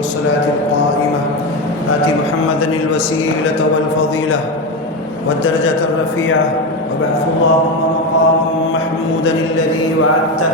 والصلاة القائمة آت محمدا الوسيلة والفضيلة والدرجة الرفيعة وابعث اللهم مقاما محمودا الذي وعدته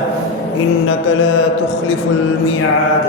إنك لا تخلف الميعاد۔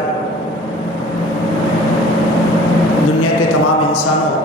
دنیا کے تمام انسانوں،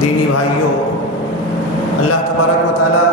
دینی بھائیوں، اللہ تبارک و تعالیٰ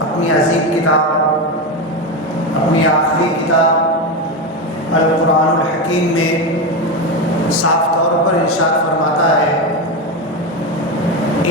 اپنی عظیم کتاب، اپنی آخری کتاب القرآن الحکیم میں صاف طور پر ارشاد فرماتا ہے،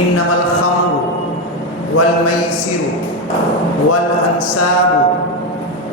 انما الخمر والمیسر والانصاب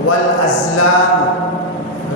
والازلام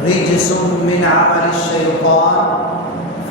رجس من عمل الشیطان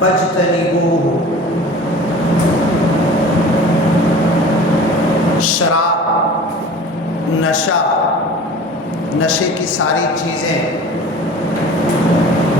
فاجتنبوه۔ شراب، نشے کی ساری چیزیں،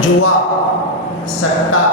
جوا، سٹا،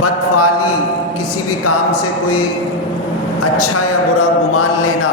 بدفعلی، کسی بھی کام سے کوئی اچھا یا برا گمان لینا۔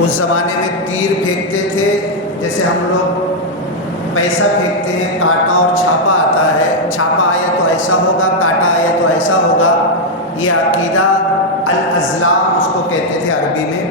اس زمانے میں تیر پھینکتے تھے جیسے ہم لوگ پیسہ پھینکتے ہیں، کانٹا اور چھاپا آتا ہے، چھاپا آیا تو ایسا ہوگا، کانٹا آیا تو ایسا ہوگا۔ یہ عقیدہ الازلام اس کو کہتے تھے عربی میں۔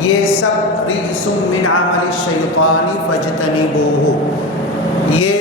یہ سب رجس من عمل الشیطان فاجتنبوہ، یہ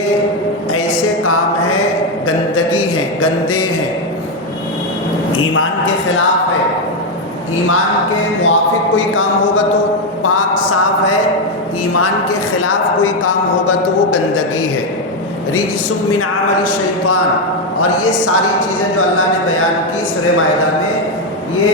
ایسے کام ہیں، گندگی ہیں، گندے ہیں، ایمان کے خلاف ہے۔ ایمان کے موافق کوئی کام ہوگا تو پاک صاف ہے، ایمان کے خلاف کوئی کام ہوگا تو وہ گندگی ہے۔ رجس من عمل الشیطان، اور یہ ساری چیزیں جو اللہ نے بیان کی سورہ مائدہ میں، یہ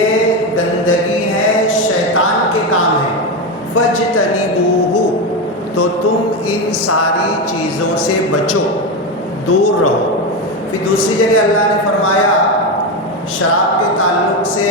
گندگی ہے، شیطان کے کام ہیں۔ فاجتنبوہ، تو تم ان ساری چیزوں سے بچو، دور رہو۔ پھر دوسری جگہ اللہ نے فرمایا شراب کے تعلق سے،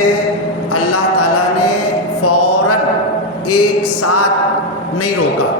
اللہ تعالیٰ نے فوراً ایک ساتھ نہیں روکا۔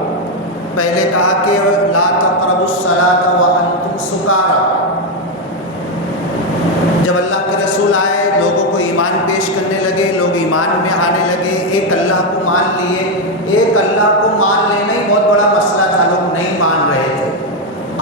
پہلے کہا کہ لا تقربوا الصلاة وانتم سکارى۔ جب اللہ کے رسول آئے، لوگوں کو ایمان پیش کرنے لگے، لوگ ایمان میں آنے لگے، ایک اللہ کو مان لیے۔ ایک اللہ کو مان لینا ہی بہت بڑا مسئلہ تھا، لوگ نہیں مان رہے تھے۔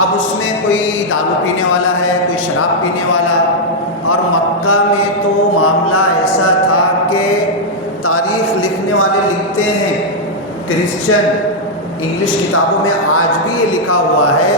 اب اس میں کوئی دارو پینے والا ہے، کوئی شراب پینے والا، اور مکہ میں تو معاملہ ایسا تھا کہ تاریخ لکھنے والے لکھتے ہیں، کرسچن انگلش کتابوں میں آج بھی یہ لکھا ہوا ہے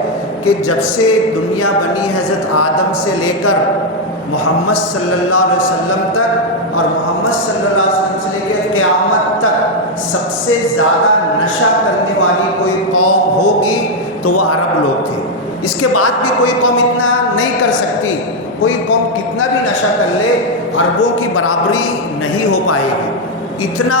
کہ جب سے دنیا بنی حضرت آدم سے لے کر محمد صلی اللہ علیہ وسلم تک، اور محمد صلی اللہ علیہ وسلم سے لے کے قیامت تک سب سے زیادہ نشہ کرنے والی کوئی قوم ہوگی تو وہ عرب لوگ تھے۔ اس کے بعد بھی کوئی قوم اتنا نہیں کر سکتی، کوئی قوم کتنا بھی نشہ کر لے عربوں کی برابری نہیں ہو پائے گی، اتنا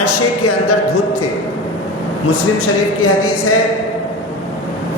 نشے کے اندر دھت تھے۔ مسلم شریف کی حدیث ہے،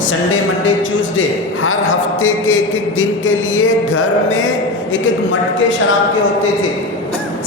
سنڈے منڈے ٹیوزڈے ہر ہفتے کے ایک ایک دن کے لیے گھر میں ایک ایک مٹکے شراب کے ہوتے تھے،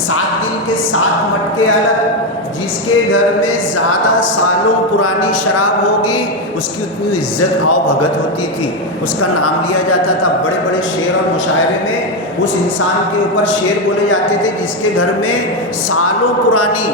7 دن کے 7 مٹکے الگ۔ جس کے گھر میں زیادہ سالوں پرانی شراب ہوگی اس کی اتنی عزت آؤ بھگت ہوتی تھی، اس کا نام لیا جاتا تھا۔ بڑے بڑے شعر اور مشاعرے میں اس انسان کے اوپر شعر بولے جاتے تھے جس کے گھر میں سالوں پرانی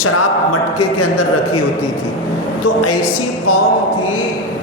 شراب مٹکے کے اندر رکھی ہوتی تھی۔ تو ایسی قوم تھی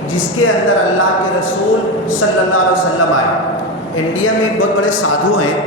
جس کے اندر اللہ کے رسول صلی اللہ علیہ وسلم آئے۔ انڈیا میں بہت بڑے سادھو ہیں،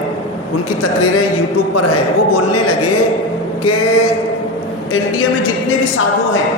ان کی تقریریں یوٹیوب پر ہے، وہ بولنے لگے کہ انڈیا میں جتنے بھی سادھو ہیں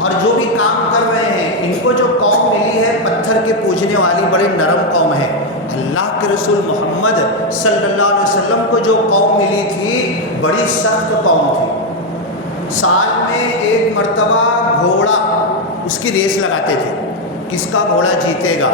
اور جو بھی کام کر رہے ہیں، ان کو جو قوم ملی ہے پتھر کے پوجنے والی، بڑے نرم قوم ہے۔ اللہ کے رسول محمد صلی اللہ علیہ وسلم کو جو قوم ملی تھی بڑی سخت قوم تھی۔ سال میں ایک مرتبہ گھوڑا اس کی ریس لگاتے تھے، کس کا گھوڑا جیتے گا،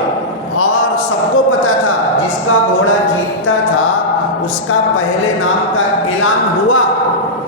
اور سب کو پتہ تھا جس کا گھوڑا جیتتا تھا اس کا پہلے نام کا اعلان ہوا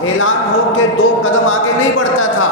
اعلان ہو کہ 2 قدم آگے نہیں بڑھتا تھا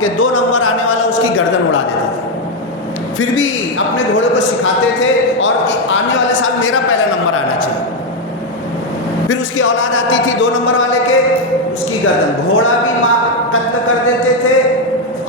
کہ 2 نمبر آنے والا اس کی گردن اڑا دیتا تھا، پھر بھی اپنے گھوڑے کو سکھاتے تھے اور آنے والے سال میرا پہلا نمبر آنا چاہیے۔ پھر اس کی اولاد آتی تھی 2 نمبر والے کے، اس کی گردن، گھوڑا بھی قتل کر دیتے تھے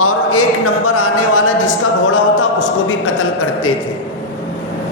اور 1 نمبر آنے والا جس کا گھوڑا ہوتا اس کو بھی قتل کرتے تھے۔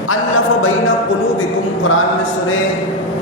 الف بین قلوبکم، قرآن میں سورہ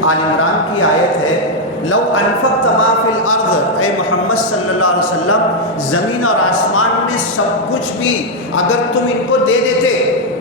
آل عمران کی آیت ہے، لو انفقت ما فی الارض، اے محمد صلی اللہ علیہ وسلم زمین اور آسمان میں سب کچھ بھی اگر تم ان کو دے دیتے،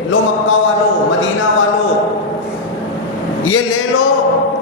لو مکہ والو، مدینہ والو یہ لے لو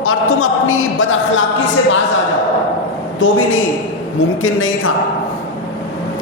اور تم اپنی بد اخلاقی سے باز آ جاؤ، تو بھی نہیں، ممکن نہیں تھا۔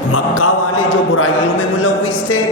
مکہ والے جو برائیوں میں ملوث تھے،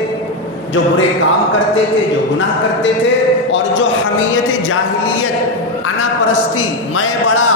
جو برے کام کرتے تھے، جو گناہ کرتے تھے، اور جو حمیت جاہلیت، انا پرستی، میں بڑا،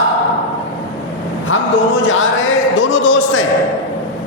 ہم دونوں جا رہے، دونوں دوست ہیں،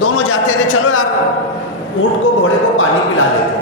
دونوں جاتے تھے، چلو یار اونٹ کو گھوڑے کو پانی پلا لیتے،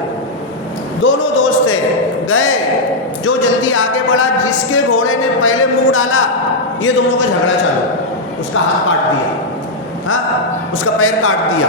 دونوں دوست تھے، گئے، جو جلدی آگے بڑھا، جس کے گھوڑے نے پہلے منہ ڈالا یہ دونوں کا جھگڑا چالو، اس کا ہاتھ کاٹ دیا، اس کا پیر کاٹ دیا،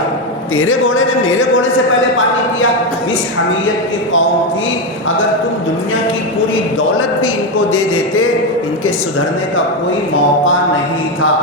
تیرے گھوڑے نے میرے گھوڑے سے پہلے پانی پیا۔ اس حمیت کی قوم تھی، اگر تم دنیا کی پوری دولت بھی ان کو دے دیتے ان کے سدھرنے کا کوئی موقع نہیں تھا۔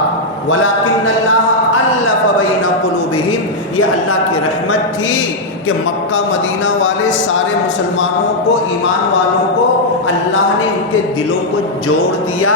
وَلَكِنَّ اللَّهَ أَلَّفَ بَيْنَ قُلُوبِهِمْ، یہ اللہ کی رحمت تھی کہ مکہ مدینہ والے سارے مسلمانوں کو، ایمان والوں کو اللہ نے ان کے دلوں کو جوڑ دیا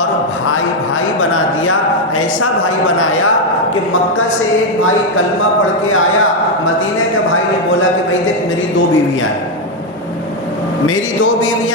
اور بھائی بھائی بنا دیا، ایسا بھائی بنایا کہ مکہ سے ایک بھائی کلمہ پڑھ کے آیا، مدینہ کے بھائی نے بولا کہ بھائی دیکھ میری 2 بیویاں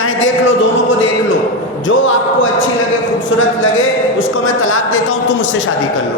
ہیں، دیکھ لو، دونوں کو دیکھ لو، جو آپ کو اچھی لگے، خوبصورت لگے، اس کو میں طلاق دیتا ہوں، تم اس سے شادی کر لو۔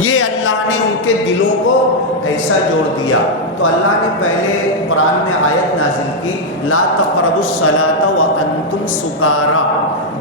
یہ اللہ نے ان کے دلوں کو ایسا جوڑ دیا۔ تو اللہ نے پہلے قرآن میں آیت نازل کی، لا تقربوا الصلاۃ وانتم سکارا،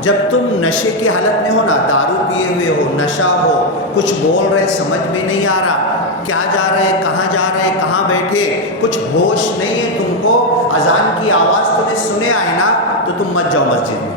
جب تم نشے کی حالت میں ہو نا، دارو پیے ہوئے ہو، نشہ ہو، کچھ بول رہے سمجھ میں نہیں آ رہا، کیا جا رہے، کہاں بیٹھے، کچھ ہوش نہیں ہے تم کو، اذان کی آواز تمہیں سنے آئے نا، تو تم مت جاؤ مسجد میں۔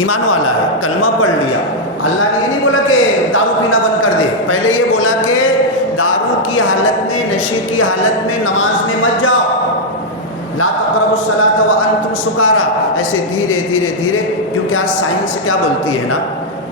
ایمان والا ہے، کلمہ پڑھ لیا، اللہ نے یہ نہیں بولا کہ دارو پینا بند کر دے، پہلے یہ بولا کہ دارو کی حالت میں، نشے کی حالت میں نماز میں مت جاؤ، لا تقربوا الصلاۃ وانتم سکارا، ایسے دھیرے دھیرے دھیرے، کیونکہ آج سائنس کیا بولتی ہے نا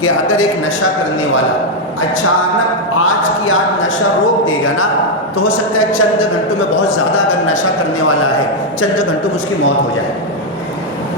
کہ اگر ایک نشہ کرنے والا اچانک آج کی آج نشہ روک دے گا نا، تو ہو سکتا ہے چند گھنٹوں میں، بہت زیادہ اگر نشہ کرنے والا ہے چند گھنٹوں میں اس کی موت ہو جائے۔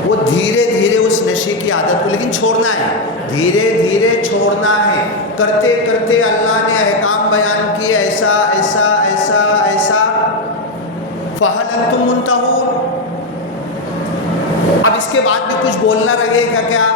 وہ دھیرے دھیرے اس نشے کی عادت کو لیکن چھوڑنا ہے، دھیرے دھیرے چھوڑنا ہے، کرتے کرتے اللہ نے احکام بیان کیے، ایسا ایسا ایسا ایسا، فَهَلْ أَنْتُمْ مُنْتَهُونَ۔ اب اس کے بعد بھی کچھ بولنا رہے گا کیا؟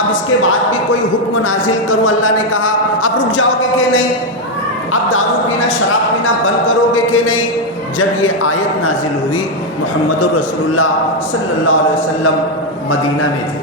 اب اس کے بعد بھی کوئی حکم نازل کروں، اللہ نے کہا اب رک جاؤ گے کہ نہیں؟ اب دارو پینا، شراب پینا بند کرو گے کہ نہیں؟ جب یہ آیت نازل ہوئی، محمد رسول اللہ صلی اللہ علیہ وسلم مدینہ میں تھے،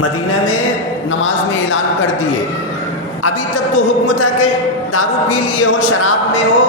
مدینہ میں نماز میں اعلان کر دیے، ابھی تک تو حکم تھا کہ دارو پی لیے ہو، شراب میں ہو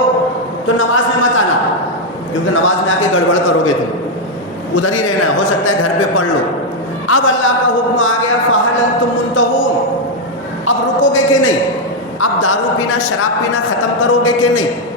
تو نماز میں مت آنا، کیونکہ نماز میں آ کے گڑبڑ کرو گے تم، ادھر ہی رہنا ہے، ہو سکتا ہے گھر پہ پڑھ لو۔ اب اللہ کا حکم آ گیا، فَهَلْ أَنْتُمْ مُنْتَهُونَ، اب رکو گے کہ نہیں؟ اب دارو پینا، شراب پینا ختم کرو گے کہ نہیں؟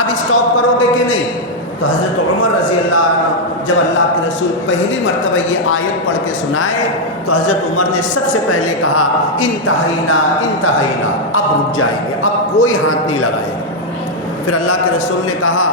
اب اسٹاپ کرو گے کہ نہیں؟ تو حضرت عمر رضی اللہ عنہ جب اللہ کے رسول پہلی مرتبہ یہ آیت پڑھ کے سنائے تو حضرت عمر نے سب سے پہلے کہا انتہینا انتہینا، اب رک جائیں گے، اب کوئی ہاتھ نہیں لگائے گا۔ پھر اللہ کے رسول نے کہا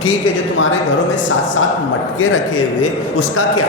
ٹھیک ہے، جو تمہارے گھروں میں 7 مٹکے رکھے ہوئے اس کا کیا؟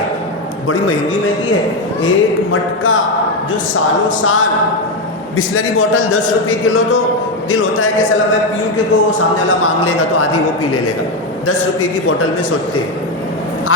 بڑی مہنگی ہے، ایک مٹکا جو سالوں سال، بسلری بوٹل 10 روپے کلو، تو دل ہوتا ہے کہ چلا میں پیوں کہ وہ سامنے والا مانگ لے گا تو آدھی وہ پی لے گا، 10 روپے کی بوٹل میں سوچتے ہیں۔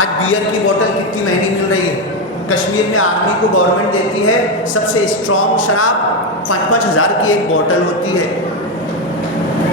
آج بیئر کی بوٹل کتنی مہنگی مل رہی ہے، کشمیر میں آرمی کو گورنمنٹ دیتی ہے سب سے اسٹرانگ شراب 5-5 ہزار کی ایک بوٹل ہوتی ہے۔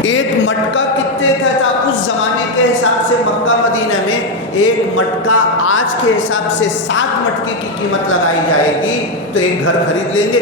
ایک مٹکا کتنے کا تھا اس زمانے کے حساب سے؟ مکہ مدینہ میں ایک مٹکا آج کے حساب سے 7 مٹکے کی قیمت لگائی جائے گی تو ایک گھر خرید لیں گے۔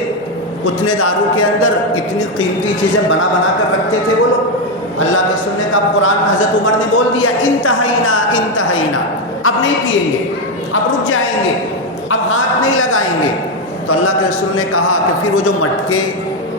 اتنے دارو کے اندر اتنی قیمتی چیزیں بنا بنا کر رکھتے تھے وہ لوگ۔ اللہ کے سننے کا قرآن حضرت عمر نے بول دیا انتہینا انتہینا، اب نہیں پئیں گے، اب رک جائیں گے، اب ہاتھ نہیں لگائیں گے۔ تو اللہ کے رسول نے کہا کہ پھر وہ جو مٹکے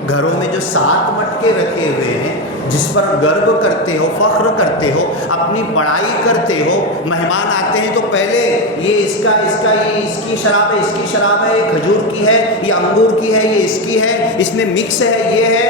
گھروں میں جو 7 مٹکے رکھے ہوئے ہیں جس پر گرو کرتے ہو، فخر کرتے ہو، اپنی بڑائی کرتے ہو، مہمان آتے ہیں تو پہلے یہ اس کا یہ اس کی شراب ہے، اس کی شراب ہے، یہ کھجور کی ہے، یہ انگور کی ہے، یہ اس کی ہے، اس میں مکس ہے، یہ ہے،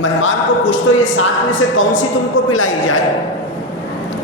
مہمان کو پوچھ تو یہ 7 میں سے کون سی تم کو پلائی جائے،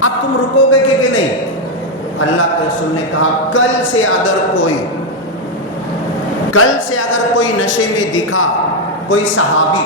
اب تم رکو گے کہ نہیں؟ اللہ کے رسول نے کہا کل سے اگر کوئی نشے میں دکھا، کوئی صحابی،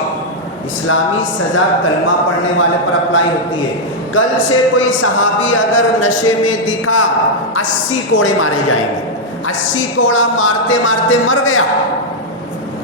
اسلامی سزا کلمہ پڑھنے والے پر اپلائی ہوتی ہے، کل سے کوئی صحابی اگر نشے میں دکھا 80 کوڑے مارے جائیں گے، 80 کوڑا مارتے مارتے مر گیا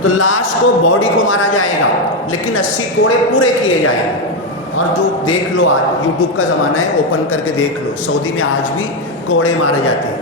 تو لاش کو، باڈی کو مارا جائے گا، لیکن 80 کوڑے پورے کیے جائیں گے۔ اور جو دیکھ لو آج یوٹیوب کا زمانہ ہے، اوپن کر کے دیکھ لو، سعودی میں آج بھی کوڑے مارے جاتے ہیں،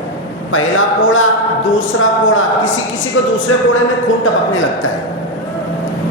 پہلا کوڑا، دوسرا کوڑا، کسی کو دوسرے کوڑے میں خون ٹپکنے لگتا ہے،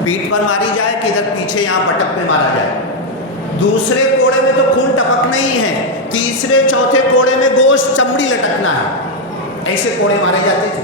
پیٹھ پر ماری جائے کہ ادھر پیچھے یہاں پٹک پہ مارا جائے، دوسرے کوڑے میں تو خون ٹپکنا ہی ہے، تیسرے چوتھے کوڑے میں گوشت چمڑی لٹکنا ہے، ایسے کوڑے مارے جاتے تھے،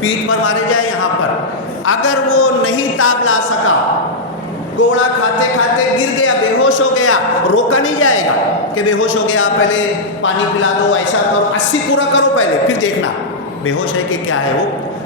پیٹھ پر مارے جائے، یہاں پر اگر وہ نہیں تاب لا سکا، کوڑا کھاتے کھاتے گر گیا، بے ہوش ہو گیا، روکا نہیں جائے گا کہ بے ہوش ہو گیا پہلے پانی پلا دو، ایسا کرو، 80 پورا کرو پہلے پھر دیکھنا بے ہوش ہے کہ کیا ہے وہ۔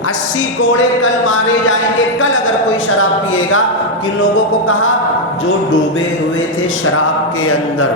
80 کوڑے کل مارے جائیں گے، کل اگر کوئی شراب پیے گا، کن لوگوں کو کہا؟ جو ڈوبے ہوئے تھے شراب کے اندر۔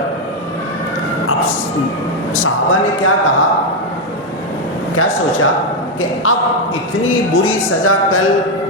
اب صحابہ نے کیا کہا، کیا سوچا کہ اب اتنی بری سزا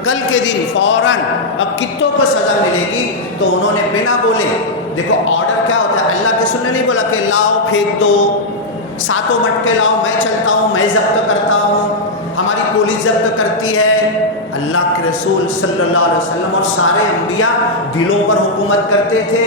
کل کے دن فوراً اب کتوں کو سزا ملے گی، تو انہوں نے بنا بولے، دیکھو آرڈر کیا ہوتا ہے، اللہ کے رسول نے نہیں بولا کہ لاؤ پھینک دو، 7 مٹکے لاؤ، میں چلتا ہوں، میں ضبط کرتا ہوں، ہماری پولیس ضبط کرتی ہے۔ اللہ کے رسول صلی اللہ علیہ وسلم اور سارے انبیاء دلوں پر حکومت کرتے تھے،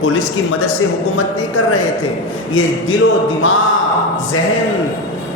پولیس کی مدد سے حکومت نہیں کر رہے تھے، یہ دل و دماغ، ذہن،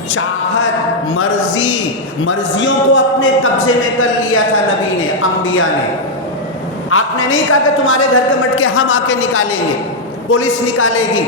چاہت، مرضیوں کو اپنے قبضے میں کر لیا تھا نبی نے، انبیاء نے۔ آپ نے نہیں کہا کہ تمہارے گھر کے مٹکے ہم آ کے نکالیں گے، پولیس نکالے گی،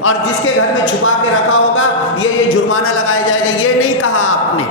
اور جس کے گھر میں چھپا کے رکھا ہوگا یہ جرمانہ لگایا جائے گا، یہ نہیں کہا آپ نے۔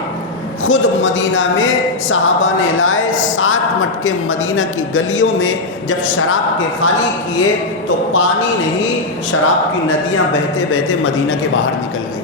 خود مدینہ میں صحابہ نے لائے 7 مٹکے، مدینہ کی گلیوں میں جب شراب کے خالی کیے تو پانی نہیں، شراب کی ندیاں بہتے بہتے مدینہ کے باہر نکل گئی۔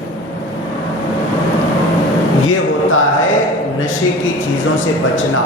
یہ ہوتا ہے نشے کی چیزوں سے بچنا۔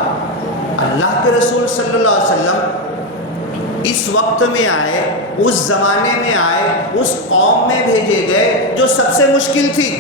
اللہ کے رسول صلی اللہ علیہ وسلم اس وقت میں آئے، اس زمانے میں آئے، اس قوم میں بھیجے گئے جو سب سے مشکل تھی،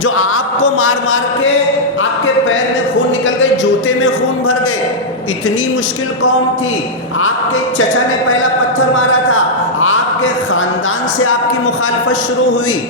جو آپ کو مار مار کے آپ کے پیر میں خون نکل گئے، جوتے میں خون بھر گئے، اتنی مشکل قوم تھی۔ آپ کے چچا نے پہلا پتھر مارا تھا، آپ کے خاندان سے آپ کی مخالفت شروع ہوئی،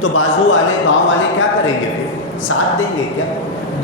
تو بازو والے، گاؤں والے کیا کریں گے؟ پھر ساتھ دیں گے کیا؟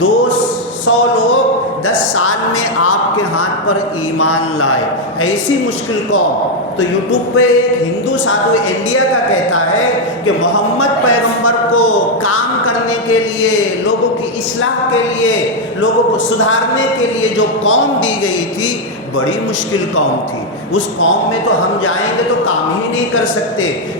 200 لوگ 10 سال میں آپ کے ہاتھ پر ایمان لائے، ایسی مشکل قوم۔ تو یوٹیوب پہ ایک ہندو ساتھو انڈیا کا کہتا ہے کہ محمد پیغمبر کو کام کرنے کے لیے، لوگوں کی اصلاح کے لیے، لوگوں کو سدھارنے کے لیے جو قوم دی گئی تھی، بڑی مشکل قوم تھی۔ اس قوم میں تو ہم جائیں گے تو کام ہی نہیں کر سکتے،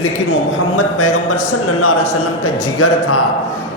لیکن وہ محمد پیغمبر صلی اللہ علیہ وسلم کا جگر تھا،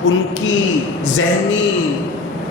ان کی ذہنی،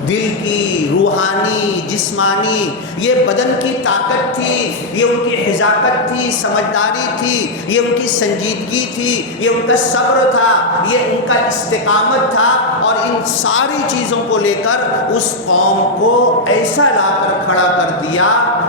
دل کی، روحانی، جسمانی، یہ بدن کی طاقت تھی، یہ ان کی حذاقت تھی، سمجھداری تھی، یہ ان کی سنجیدگی تھی، یہ ان کا صبر تھا، یہ ان کا استقامت تھا، اور ان ساری چیزوں کو لے کر اس قوم کو ایسا لا کر کھڑا کر دیا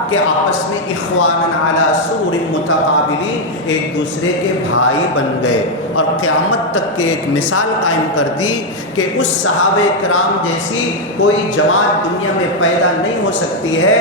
کہ آپس میں اخواناً علی سرر متقابلین، ایک دوسرے کے بھائی بن گئے، اور قیامت تک کے ایک مثال قائم کر دی کہ اس صحابہ کرام جیسی کوئی جماعت دنیا میں پیدا نہیں ہو سکتی ہے۔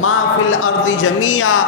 ما فی الارض جمیعا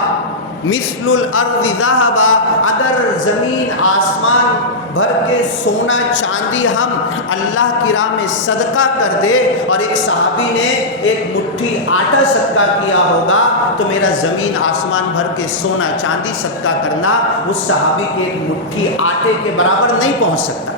مثل الارض ذہبا، اگر زمین آسمان بھر کے سونا چاندی ہم اللہ کی راہ میں صدقہ کر دے، اور ایک صحابی نے ایک مٹھی آٹا صدقہ کیا ہوگا، تو میرا زمین آسمان بھر کے سونا چاندی صدقہ کرنا اس صحابی کے ایک مٹھی آٹے کے برابر نہیں پہنچ سکتا۔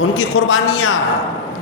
ان کی قربانیاں،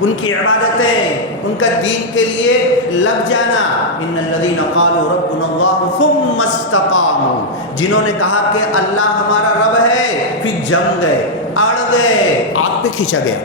ان کی عبادتیں، ان کا دین کے لیے لگ جانا، ان الذین قالوا ربنا اللہ ثم استقاموا، جنہوں نے کہا کہ اللہ ہمارا رب ہے، پھر جم گئے، اڑ گئے، آگ پہ کھینچا گیا،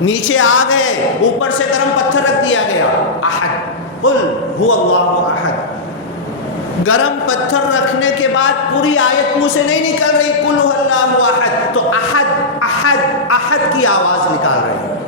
نیچے آ گئے، اوپر سے گرم پتھر رکھ دیا گیا، احد قل هو اللہ احد. گرم پتھر رکھنے کے بعد پوری آیت منہ سے نہیں نکل رہی قل هو اللہ احد، تو احد احد احد کی آواز نکال رہی،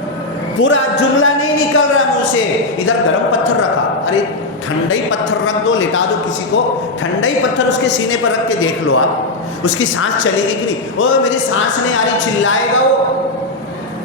پورا جملہ نہیں نکل رہا منہ سے. ادھر گرم پتھر رکھا، ارے ٹھنڈا ہی پتھر رکھ دو، لٹا دو کسی کو، ٹھنڈا ہی پتھر اس کے سینے پر رکھ کے دیکھ لو آپ، اس کی سانس چلے گی کہ نہیں؟ او میری سانس نہیں آ رہی، چلائے گا وہ،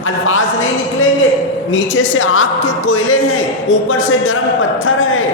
الفاظ نہیں نکلیں گے. نیچے سے آگ کے کوئلے ہیں، اوپر سے گرم پتھر ہے.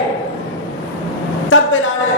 تب بلال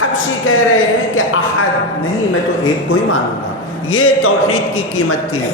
حبشی کہہ رہے ہیں کہ احد نہیں، میں تو ایک کو ہی مانوں گا. یہ توحید کی قیمت تھی.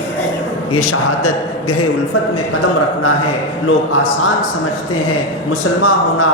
یہ شہادت گہے الفت میں قدم رکھنا ہے. لوگ آسان سمجھتے ہیں مسلمان ہونا،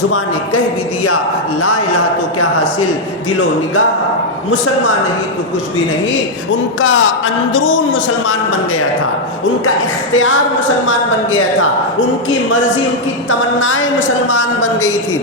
زبان نے کہہ بھی دیا لا الہ تو کیا حاصل، دل و نگاہ مسلمان نہیں تو کچھ بھی نہیں. ان کا اندرون مسلمان بن گیا تھا، ان کا اختیار مسلمان بن گیا تھا، ان کی مرضی، ان کی تمنائیں مسلمان بن گئی تھی.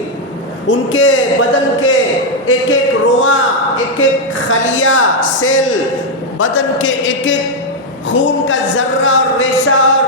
ان کے بدن کے ایک ایک رواں، ایک ایک خلیہ، سیل، بدن کے ایک ایک خون کا ذرہ اور ریشہ اور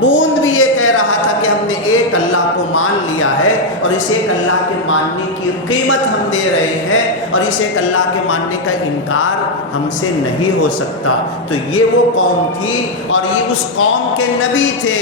بوند بھی یہ کہہ رہا تھا کہ ہم نے ایک اللہ کو مان لیا ہے، اور اس ایک اللہ کے ماننے کی قیمت ہم دے رہے ہیں، اور اس ایک اللہ کے ماننے کا انکار ہم سے نہیں ہو سکتا. تو یہ وہ قوم تھی اور یہ اس قوم کے نبی تھے.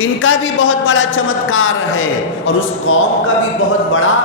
ان کا بھی بہت بڑا چمتکار ہے، اور اس قوم کا بھی بہت بڑا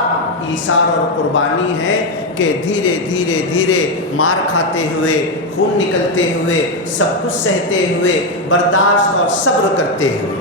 ایثار اور قربانی ہے کہ دھیرے دھیرے دھیرے مار کھاتے ہوئے، خون نکلتے ہوئے، سب کچھ سہتے ہوئے، برداشت اور صبر کرتے ہوئے.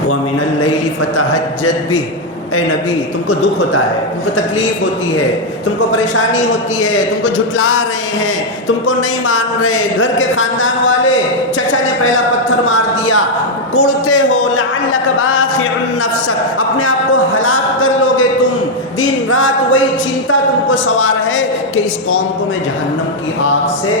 وَمِنَ اللَّيْلِ فَتَهَجَّدْ بِهِ. اے نبی تم کو دکھ ہوتا ہے، تم کو تکلیف ہوتی ہے، تم کو پریشانی ہوتی ہے، تم کو جھٹلا رہے ہیں، تم کو نہیں مان رہے، گھر کے خاندان والے، چچا نے پہلا پتھر مار دیا، کوڑتے ہو لعلک باخع نفسک، اپنے آپ کو ہلاک کر لو گے تم. دن رات وہی چنتا تم کو سوار ہے کہ اس قوم کو میں جہنم کی آگ سے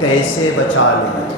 کیسے بچا لوں.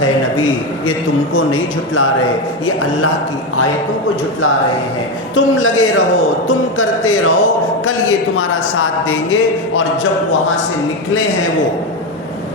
اے نبی یہ تم کو نہیں جھٹلا رہے، یہ اللہ کی آیتوں کو جھٹلا رہے ہیں. تم لگے رہو، تم کرتے رہو، کل یہ تمہارا ساتھ دیں گے. اور جب وہاں سے نکلے ہیں وہ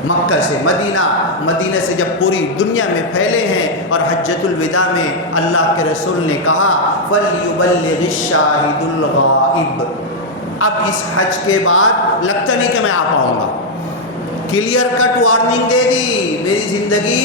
مکہ سے مدینہ سے جب پوری دنیا میں پھیلے ہیں، اور حجۃ الوداع میں اللہ کے رسول نے کہا فَلْيُبَلِّغِ الشَّاهِدُ الْغَائِبُ. اب اس حج کے بعد لگتا نہیں کہ میں آ پاؤں گا، کلیئر کٹ وارننگ دے دی، میری زندگی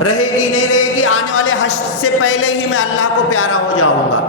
رہے گی نہیں رہے گی، آنے والے حج سے پہلے ہی میں اللہ کو پیارا ہو جاؤں گا.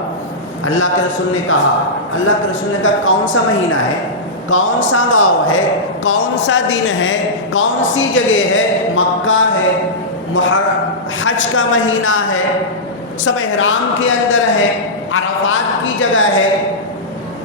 اللہ کے رسول نے کہا کون سا مہینہ ہے، کون سا گاؤں ہے، کون سا دن ہے، کون سی جگہ ہے؟ مکہ ہے، حج کا مہینہ ہے، سب احرام کے اندر ہے، عرفات کی جگہ ہے.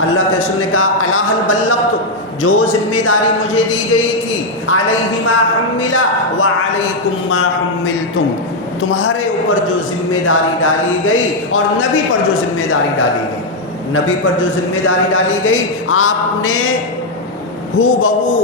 اللہ کے رسول نے کہا الا هل بلغت، جو ذمہ داری مجھے دی گئی تھی، علیہ ما حمل وعلیکم ما حملتم، تمہارے اوپر جو ذمہ داری ڈالی گئی اور نبی پر جو ذمہ داری ڈالی گئی، نبی پر جو ذمہ داری ڈالی گئی آپ نے ہو بہو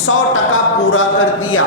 100% پورا کر دیا.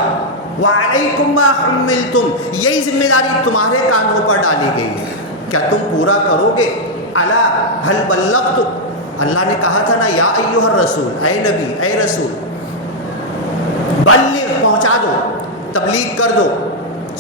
وعلیکم ما حملتم، یہی ذمہ داری تمہارے کانوں پر ڈالی گئی ہے، کیا تم پورا کرو گے؟ الا هل بلغت، اللہ نے کہا تھا نا یا ایھا الرسول، اے نبی، اے رسول، بلغ، پہنچا دو، تبلیغ کر دو،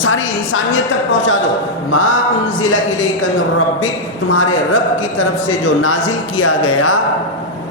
ساری انسانیت تک پہنچا دو. ما انزل الیک من ربک، تمہارے رب کی طرف سے جو نازل کیا گیا.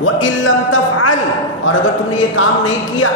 وَإِن لَّمْ تَفْعَلْ، اور اگر تم نے یہ کام نہیں کیا،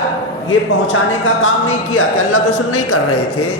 یہ پہنچانے کا کام نہیں کیا، کہ اللہ کے رسول نہیں کر رہے تھے،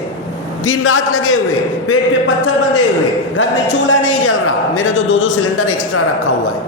دن رات لگے ہوئے، پیٹ پہ پتھر بندھے ہوئے، گھر میں چولہا نہیں جل رہا، میرا تو 2 سلنڈر ایکسٹرا رکھا ہوا ہے،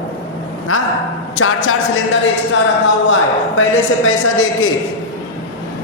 ہاں 4 سلنڈر ایکسٹرا رکھا ہوا ہے، پہلے سے پیسہ دے کے.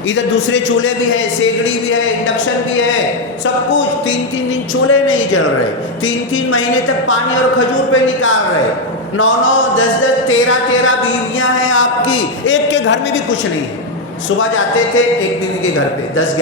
ادھر دوسرے چولہے بھی ہیں، سیگڑی بھی ہے، انڈکشن بھی ہے، سب کچھ. 3 دن چولہے نہیں جل رہے، 3 مہینے تک پانی اور کھجور پہ نکال رہے. 9 10 13 بیویاں ہیں آپ کی، ایک کے گھر میں بھی کچھ نہیں ہے. صبح جاتے تھے ایک بیوی کے گھر پہ 10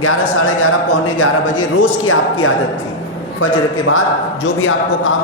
11 ساڑھے 11 پونے 11 بجے، روز کی آپ کی عادت تھی. فجر کے بعد جو بھی آپ کو کام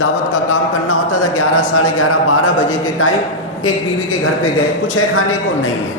دعوت کا کام کرنا ہوتا تھا، 11 ساڑھے 11 12 بجے کے ٹائم ایک بیوی کے گھر پہ گئے، کچھ ہے کھانے کو؟ نہیں ہے.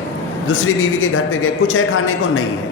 دوسری بیوی کے گھر پہ گئے، کچھ ہے کھانے کو؟ نہیں ہے.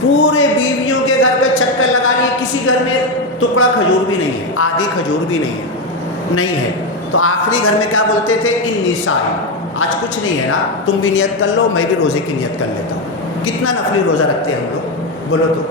پورے بیویوں کے گھر پہ چکر لگا لیے، کسی گھر میں ٹکڑا کھجور بھی نہیں ہے، آدھی کھجور بھی نہیں ہے. تو آخری گھر میں کیا بولتے تھے؟ انی صائم، آج کچھ نہیں ہے نا، تم بھی نیت کر لو، میں بھی روزے کی نیت کر لیتا ہوں. کتنا نفلی روزہ رکھتے ہیں ہم لوگ؟ بولو تو.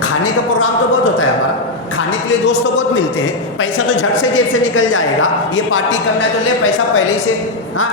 کھانے کا پروگرام تو بہت ہوتا ہے ہمارا، کھانے کے لیے دوست تو بہت ملتے ہیں, پیسہ تو جھٹ سے جیب سے نکل جائے گا, یہ پارٹی کرنا ہے تو لے پیسہ پہلے ہی سے. ہاں,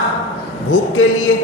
بھوک کے لیے,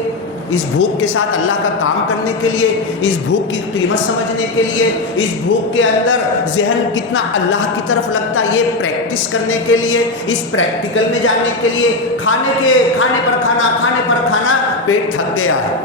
اس بھوک کے ساتھ اللہ کا کام کرنے کے لیے, اس بھوک کی قیمت سمجھنے کے لیے, اس بھوک کے اندر ذہن کتنا اللہ کی طرف لگتا ہے یہ پریکٹس کرنے کے لیے, اس پریکٹیکل میں جاننے کے لیے. کھانے پر کھانا, پیٹ تھک گیا ہے.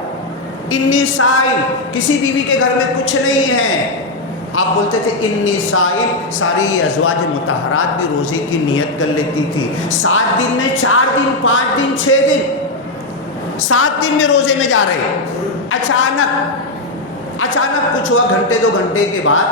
انی صائم, کسی بیوی کے گھر میں کچھ نہیں ہے. آپ بولتے تھے انی صائم, ساری ازواج مطہرات بھی روزے کی نیت کر لیتی تھی. 7 دن میں 4 دن 5 دن 6 دن 7 دن میں روزے میں جا رہے. اچانک کچھ ہوا, گھنٹے 2 گھنٹے کے بعد.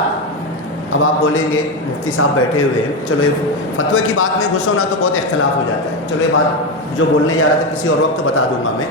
اب آپ بولیں گے مفتی صاحب بیٹھے ہوئے ہیں, چلو یہ فتوے کی بات میں گھسو نا تو بہت اختلاف ہو جاتا ہے. چلو یہ بات جو بولنے جا رہا تھا کسی اور وقت بتا دوں گا میں.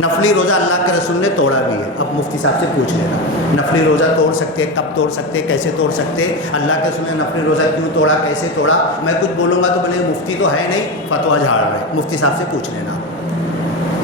نفلی روزہ اللہ کے رسول نے توڑا بھی ہے. اب مفتی صاحب سے پوچھ لینا, نفلی روزہ توڑ سکتے, کب توڑ سکتے, کیسے توڑ سکتے, اللہ کے رسول نے نفلی روزہ کیوں توڑا, کیسے توڑا. میں کچھ بولوں گا تو بولے مفتی تو ہے نہیں, فتویٰ جھاڑ رہے. مفتی صاحب سے پوچھ لینا.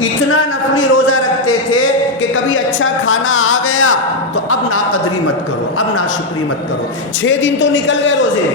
اتنا نفلی روزہ رکھتے تھے کہ کبھی اچھا کھانا آ گیا تو اب ناقدری مت کرو, اب ناشکری مت کرو. 6 دن تو نکل گئے روزے,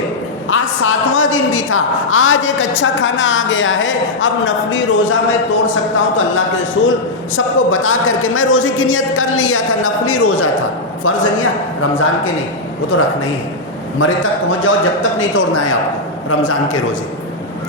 آج 7واں دن بھی تھا, آج ایک اچھا کھانا آ گیا ہے, اب نفلی روزہ میں توڑ سکتا ہوں. تو اللہ کے رسول سب کو بتا کر کے, میں روزے کی نیت کر لیا تھا, نفلی روزہ تھا, فرض نہیں ہے, رمضان کے نہیں, وہ تو رکھنا ہی ہے, مرے تک پہنچ جاؤ, جب تک نہیں توڑنا ہے آپ کو رمضان کے روزے.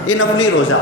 یہ نفلی روزہ,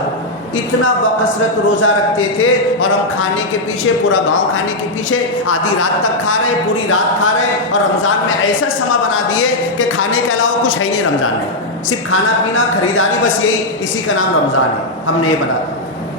اتنا بکثرت روزہ رکھتے تھے. اور ہم کھانے کے پیچھے, پورا گاؤں کھانے کے پیچھے, آدھی رات تک کھا رہے, پوری رات کھا رہے. اور رمضان میں ایسا سما بنا دیے کہ کھانے کے علاوہ کچھ ہے ہی نہیں رمضان میں, صرف کھانا پینا, خریداری, بس یہی, اسی کا نام رمضان ہے. ہم نے یہ بنا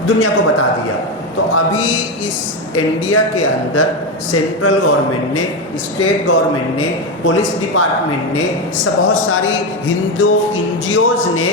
دنیا کو بتا دیا. تو ابھی اس انڈیا کے اندر سینٹرل گورنمنٹ نے, اسٹیٹ گورنمنٹ نے, پولیس ڈپارٹمنٹ نے, بہت ساری ہندو NGOs نے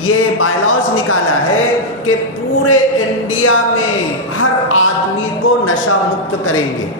یہ بائی لاز نکالا ہے کہ پورے انڈیا میں ہر آدمی کو نشہ مکت کریں گے.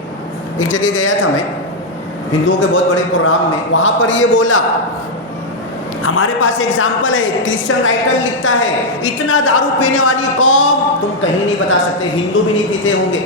ایک جگہ گیا تھا میں, ہندوؤں کے بہت بڑے پروگرام میں, وہاں پر یہ بولا, ہمارے پاس ایگزامپل ہے, کرسچن رائٹر لکھتا ہے, اتنا دارو پینے والی قوم تم کہیں نہیں بتا سکتے. ہندو بھی نہیں پیتے ہوں گے,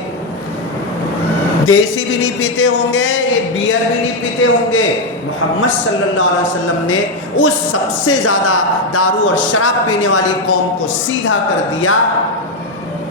دیسی بھی نہیں پیتے ہوں گے, یہ بیئر بھی نہیں پیتے ہوں گے. محمد صلی اللہ علیہ وسلم نے اس سب سے زیادہ دارو اور شراب پینے والی قوم کو سیدھا کر دیا.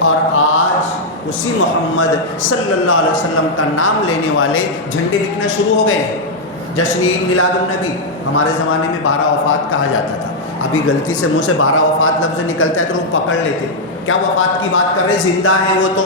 اور آج اسی محمد صلی اللہ علیہ وسلم کا نام لینے والے جھنڈے بکنا شروع ہو گئے ہیں. جشن عید میلاد النبی, ہمارے زمانے میں 12 وفات کہا جاتا تھا. ابھی غلطی سے منہ سے 12 وفات لفظ نکلتا ہے تو لوگ پکڑ لیتے, کیا وفات کی بات کر رہے, زندہ ہیں وہ تو.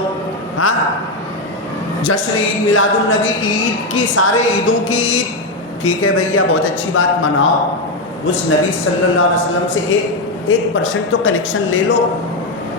ہاں, جشن عید میلاد النبی, عید کی, سارے عیدوں کی عید, ٹھیک ہے بھیا, بہت اچھی بات, مناؤ. اس نبی صلی اللہ علیہ وسلم سے 1% تو کنیکشن لے لو,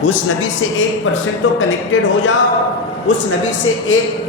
اس نبی سے 1% تو کنیکٹڈ ہو جاؤ, اس نبی سے ایک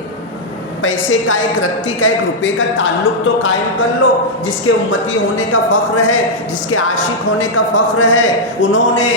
پیسے کا, ایک رتی کا, 1 روپے کا تعلق تو قائم کر لو. جس کے امتی ہونے کا فخر ہے, جس کے عاشق ہونے کا فخر ہے, انہوں نے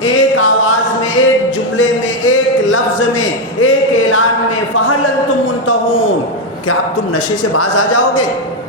ایک آواز میں, ایک جملے میں, ایک لفظ میں, ایک اعلان میں, فَهَلْ أَنْتُمْ مُنْتَهُونَ, کیا اب تم نشے سے باز آ جاؤ گے؟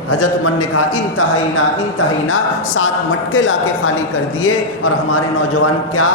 حضرت عمر نے کہا انتہینا, 7 مٹکے لا کے خالی کر دیے. اور ہمارے نوجوان کیا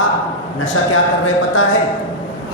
نشہ کیا کر رہے پتہ ہے,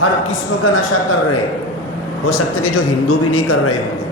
ہر قسم کا نشہ کر رہے. ہو سکتا ہے کہ جو ہندو بھی نہیں کر رہے ہوں گے,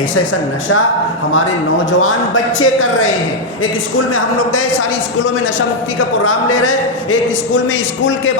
ایسا نشہ ہمارے نوجوان بچے کر رہے ہیں. ایک اسکول میں ہم لوگ گئے, ساری اسکولوں میں نشہ مکتی کا پروگرام لے رہے. ایک اسکول میں, اسکول کے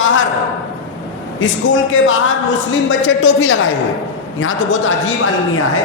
باہر مسلم بچے ٹوپی لگائے ہوئے. یہاں تو بہت عجیب المیہ ہے,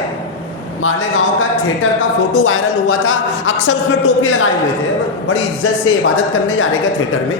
مالیگاؤں کا تھیٹر کا فوٹو وائرل ہوا تھا, اکثر اس میں ٹوپی لگائے ہوئے تھے. بڑی عزت سے عبادت کرنے جا رہے, تھیٹر میں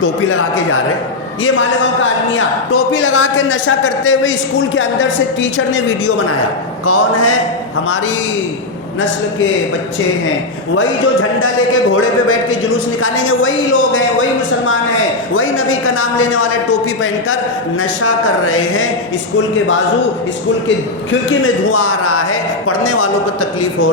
ٹوپی لگا کے جا رہے. یہ مالیگاؤں کا المیہ, ٹوپی لگا کے نشہ کرتے ہوئے اسکول کے اندر سے ٹیچر نے ویڈیو بنایا. کون ہے؟ ہماری نسل کے بچے ہیں, وہی جو جھنڈا لے کے گھوڑے پہ بیٹھ کے جلوس نکالیں گے, وہی لوگ ہیں, وہی مسلمان ہیں, وہی نبی کا نام لینے والے ٹوپی پہن کر نشہ کر رہے ہیں. اسکول کے بازو, اسکول کے کھڑکی میں دھواں آ رہا ہے, پڑھنے والوں کو تکلیف ہو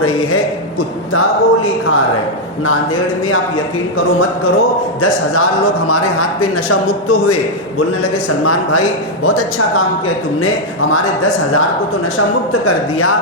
رہی ہے, کتا گولی کھا رہے. ناندیڑ میں آپ یقین کرو مت کرو, 10,000 لوگ ہمارے ہاتھ پہ نشہ مکت ہوئے. بولنے لگے سلمان بھائی بہت اچھا کام کیا تم نے, ہمارے 10,000 کو تو نشہ مکت کر دیا.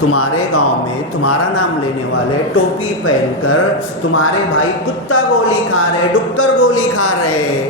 تمہارے گاؤں میں تمہارا نام لینے والے ٹوپی پہن کر تمہارے بھائی کتا گولی کھا رہے, ڈکر گولی کھا رہے,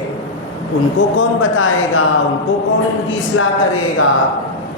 ان کو کون بتائے گا, ان کو کون ان کی اصلاح کرے گا؟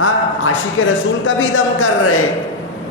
ہاں, عاشق رسول کا بھی دم کر رہے.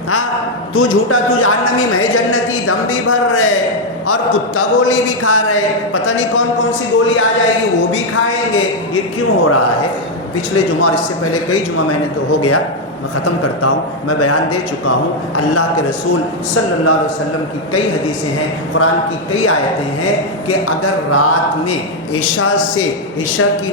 ہاں تو جھوٹا، تو جہنمی، میں جنتی، دم بھی بھر رہے اور کتا گولی بھی کھا رہے، پتہ نہیں کون کون سی گولی آ جائے گی وہ بھی کھائیں گے. یہ کیوں ہو رہا ہے؟ پچھلے جمعہ اور اس سے پہلے کئی جمعہ میں نے تو ہو گیا، میں ختم کرتا ہوں، میں بیان دے چکا ہوں. اللہ کے رسول صلی اللہ علیہ وسلم کی کئی حدیثیں ہیں، قرآن کی کئی آیتیں ہیں کہ اگر رات میں عشاء کی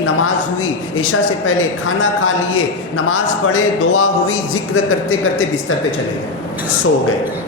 نماز ہوئی، عشاء سے پہلے کھانا کھا لیے، نماز پڑھے، دعا ہوئی، ذکر کرتے کرتے بستر پہ چلے گئے، سو گئے،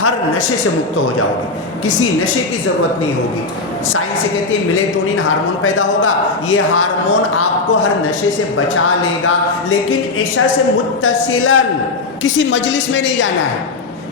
ہر نشے سے مکت ہو جاؤ گے، کسی نشے کی ضرورت نہیں ہوگی. سائنس سے کہتی ہے میلیٹونین ہارمون پیدا ہوگا، یہ ہارمون آپ کو ہر نشے سے بچا لے گا. لیکن عشاء سے متصلاً کسی مجلس میں نہیں جانا ہے،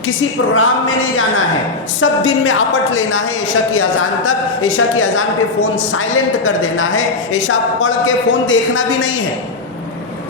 کسی پروگرام میں نہیں جانا ہے، سب دن میں اپٹ لینا ہے عشاء کی اذان تک. عشاء کی اذان پہ فون سائلنٹ کر دینا ہے، عشاء پڑھ کے فون دیکھنا بھی نہیں ہے.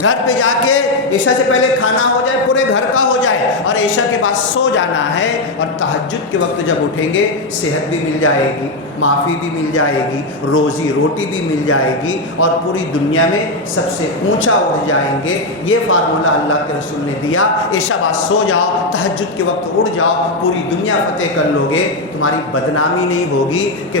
گھر پہ جا کے عشاء سے پہلے کھانا ہو جائے، پورے گھر کا ہو جائے، اور عشاء کے بعد سو جانا ہے. اور تہجد کے وقت جب اٹھیں گے صحت بھی مل جائے گی، معافی بھی مل جائے گی، روزی روٹی بھی مل جائے گی، اور پوری دنیا میں سب سے اونچا اٹھ جائیں گے. یہ فارمولہ اللہ کے رسول نے دیا. عشاء بعد سو جاؤ، تہجد کے وقت اٹھ جاؤ، پوری دنیا فتح کر لو گے. تمہاری بدنامی نہیں ہوگی کہ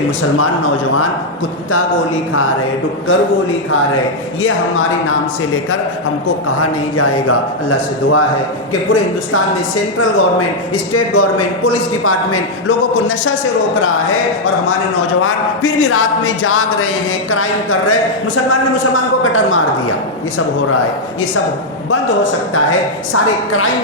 مسلمان نوجوان کتا گولی کھا رہے، ڈکر گولی کھا رہے. یہ ہمارے نام سے لے کر ہم کو کہا نہیں جائے گا. اللہ سے دعا ہے کہ پورے ہندوستان میں central government, state government, police department لوگوں کو نشہ سے روک رہا ہے، اور ہمارے نوجوان پھر بھی رات میں جاگ رہے ہیں، کرائم کر رہے ہیں. مسلمان نے مسلمان کو کٹر مار دیا، یہ سب ہو رہا ہے. یہ سب بند ہو سکتا ہے، سارے کرائم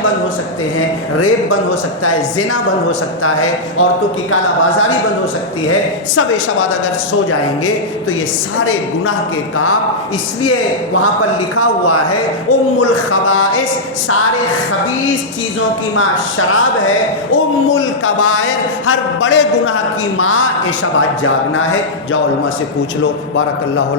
بند ہو سکتے ہیں، ریپ بند ہو سکتا ہے، زنا بند ہو سکتا ہے، عورتوں کی کالا بازاری بند ہو سکتی ہے. سب عشاء بعد اگر سو جائیں گے تو یہ سارے گناہ کے کام، اس لیے وہاں پر لکھا ہوا ہے ام الخبائث، سارے خبیث چیزوں کی ماں شراب ہے، ام الکبائر، ہر بڑے گناہ کی ماں عشاء بعد جاگنا ہے. جاؤ علماء سے پوچھ لو. بارک اللہ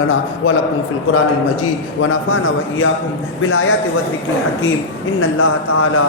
لنا ولکم فی القرآن المجید ونفعنا وإیاکم بالآیات والذکر الحکیم. ان اللہ تعالی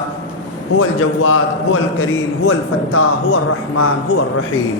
هو الجواد، هو الکریم، هو الفتاح، هو الرحمن، هو الرحیم.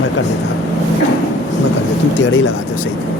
میں کر دیتا ہوں، ٹیڑے ہی لگاتے ہو صحیح.